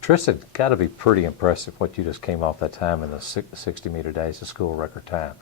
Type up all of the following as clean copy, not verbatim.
Tristen, got to be pretty impressive what you just came off that time in the 60-meter days, the school record time.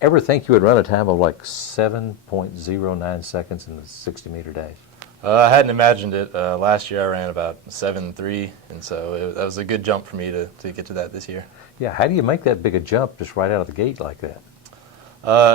Ever think you would run a time of like 7.09 seconds in the 60-meter days? I hadn't imagined it. Last year I ran about 7.3, and so that was a good jump for me to get to that this year. Yeah, how do you make that big a jump just right out of the gate like that?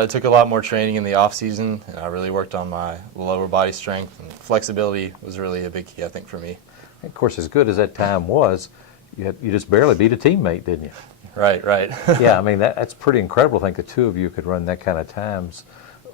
It took a lot more training in the off season, and I really worked on my lower body strength, and flexibility was really a big key, I think, for me. Of course, as good as that time was, you just barely beat a teammate, didn't you? Right, right. Yeah, I mean, that's pretty incredible to think the two of you could run that kind of times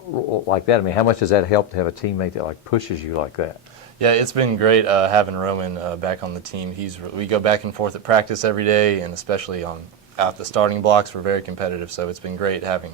like that. I mean, how much does that help to have a teammate that like pushes you like that? Yeah, it's been great having Roman back on the team. We go back and forth at practice every day, and especially out the starting blocks, we're very competitive, so it's been great having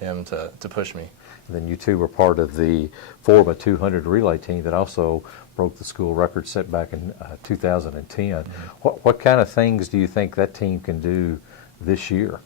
him to push me. And then you two were part of the 4x200 relay team that also broke the school record set back in 2010. Mm-hmm. What kind of things do you think that team can do this year?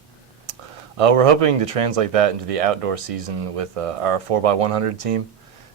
We're hoping to translate that into the outdoor season with our 4x100 team.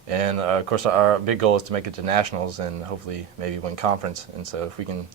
And of course, our big goal is to make it to nationals and hopefully maybe win conference. And so if we can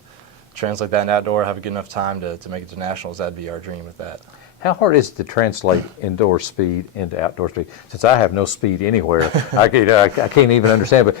translate that in outdoor, have a good enough time to make it to nationals, that'd be our dream with that. How hard is it to translate indoor speed into outdoor speed? Since I have no speed anywhere, I can't even understand. But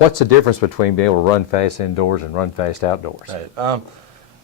what's the difference between being able to run fast indoors and run fast outdoors? Right.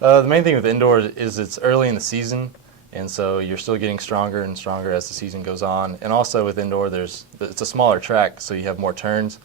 The main thing with indoors is it's early in the season, and so you're still getting stronger and stronger as the season goes on. And also with indoor, it's a smaller track, so you have more turns.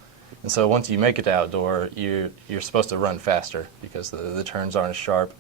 And so once you make it to outdoor, you're supposed to run faster because the turns aren't as sharp.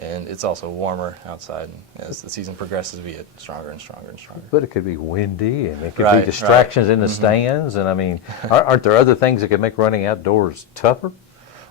And it's also warmer outside. And as the season progresses, we get stronger and stronger and stronger. But it could be windy, and it could be distractions in the stands. And I mean, aren't there other things that could make running outdoors tougher?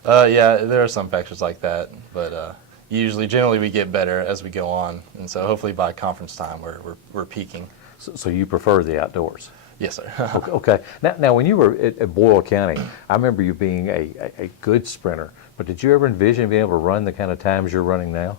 Yeah, there are some factors like that. But generally, we get better as we go on. And so hopefully by conference time, we're peaking. So you prefer the outdoors? Yes, sir. Okay. Now, when you were at Boyle County, I remember you being a good sprinter. But did you ever envision being able to run the kind of times you're running now?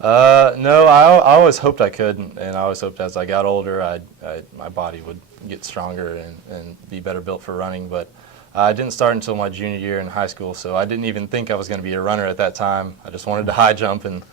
No, I always hoped I could, and I always hoped as I got older, my body would get stronger and be better built for running. But I didn't start until my junior year in high school, so I didn't even think I was going to be a runner at that time. I just wanted to high jump, and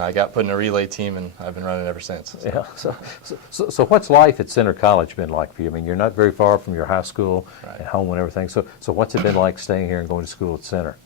I got put in a relay team, and I've been running ever since. So. Yeah. So what's life at Center College been like for you? I mean, you're not very far from your high school and home and everything. So what's it been like staying here and going to school at Center?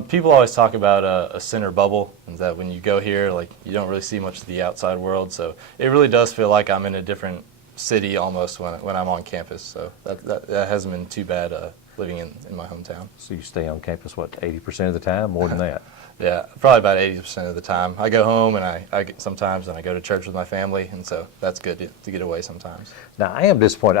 People always talk about a center bubble, and that when you go here, like, you don't really see much of the outside world. So it really does feel like I'm in a different city almost when I'm on campus. So that hasn't been too bad living in my hometown. So you stay on campus, what, 80% of the time, more than that? Yeah, probably about 80% of the time. I go home and I sometimes I go to church with my family, and so that's good to get away sometimes. Now, I am disappointed.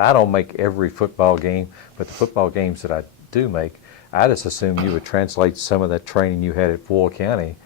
I don't make every football game, but the football games that I do make, I just assumed you would translate some of that training you had at Boyle County,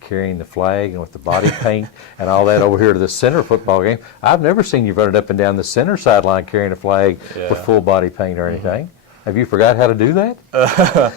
carrying the flag and with the body paint and all that over here to the Center football game. I've never seen you running up and down the Center sideline carrying a flag with full body paint or anything. Have you forgot how to do that? I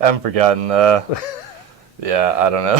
haven't forgotten. Yeah, I don't know.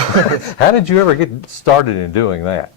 How did you ever get started in doing that?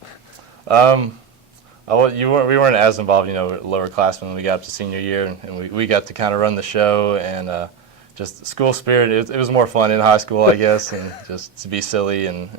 We weren't as involved, lower classmen when we got up to senior year, and we got to kind of run the show, and just school spirit. It was more fun in high school, I guess, and just to be silly and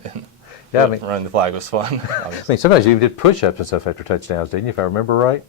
running the flag was fun. I mean, sometimes you even did push-ups and stuff after touchdowns, didn't you, if I remember right?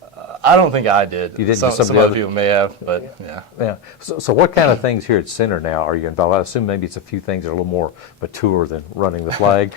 I don't think I did. You didn't? Some other people may have, but yeah. Yeah. So what kind of things here at Center now are you involved? I assume maybe it's a few things that are a little more mature than running the flag.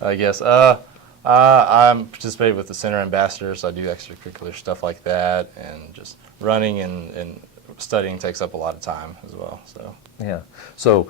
I guess. I'm participating with the Center ambassadors. So I do extracurricular stuff like that, and just running and studying takes up a lot of time as well. So yeah. So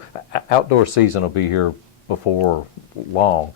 outdoor season will be here before long.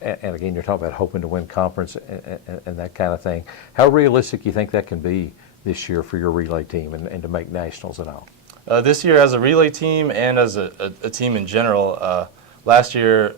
And again, you're talking about hoping to win conference and that kind of thing. How realistic do you think that can be this year for your relay team and to make nationals and all? This year as a relay team and as a team in general, last year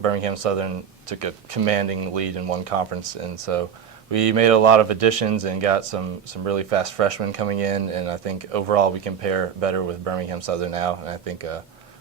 Birmingham Southern took a commanding lead in one conference, and so we made a lot of additions and got some really fast freshmen coming in, and I think overall we compare better with Birmingham Southern now, and I think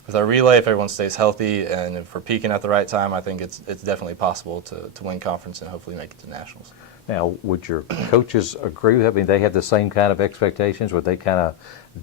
with our relay, if everyone stays healthy and if we're peaking at the right time, I think it's definitely possible to win conference and hopefully make it to nationals. Now, would your coaches agree with that? I mean, they had the same kind of expectations. Would they kind of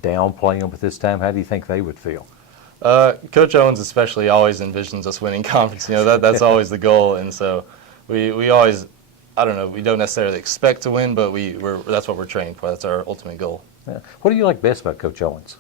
downplay them at this time? How do you think they would feel? Coach Owens especially always envisions us winning conference. That's always the goal, and so we always, I don't know, we don't necessarily expect to win, but that's what we're trained for. That's our ultimate goal. Yeah. What do you like best about Coach Owens?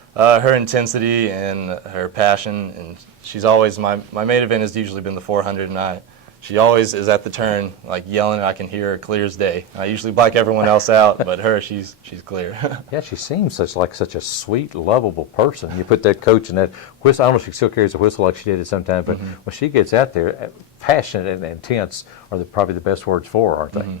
Her intensity and her passion, and she's always my main event has usually been the 400, and she always is at the turn like yelling, and I can hear her clear as day. I usually black everyone else out, but her, she's clear. Yeah, she seems such a sweet, lovable person. You put that coach in that whistle. I don't know if she still carries a whistle like she did at some time, but when she gets out there, passionate and intense are probably the best words for her, aren't they?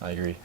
I agree.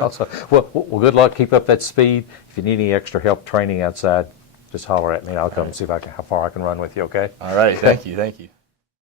Also, well, good luck. Keep up that speed. If you need any extra help training outside, just holler at me, and I'll come and see how far I can run with you, okay? All right. Thank you.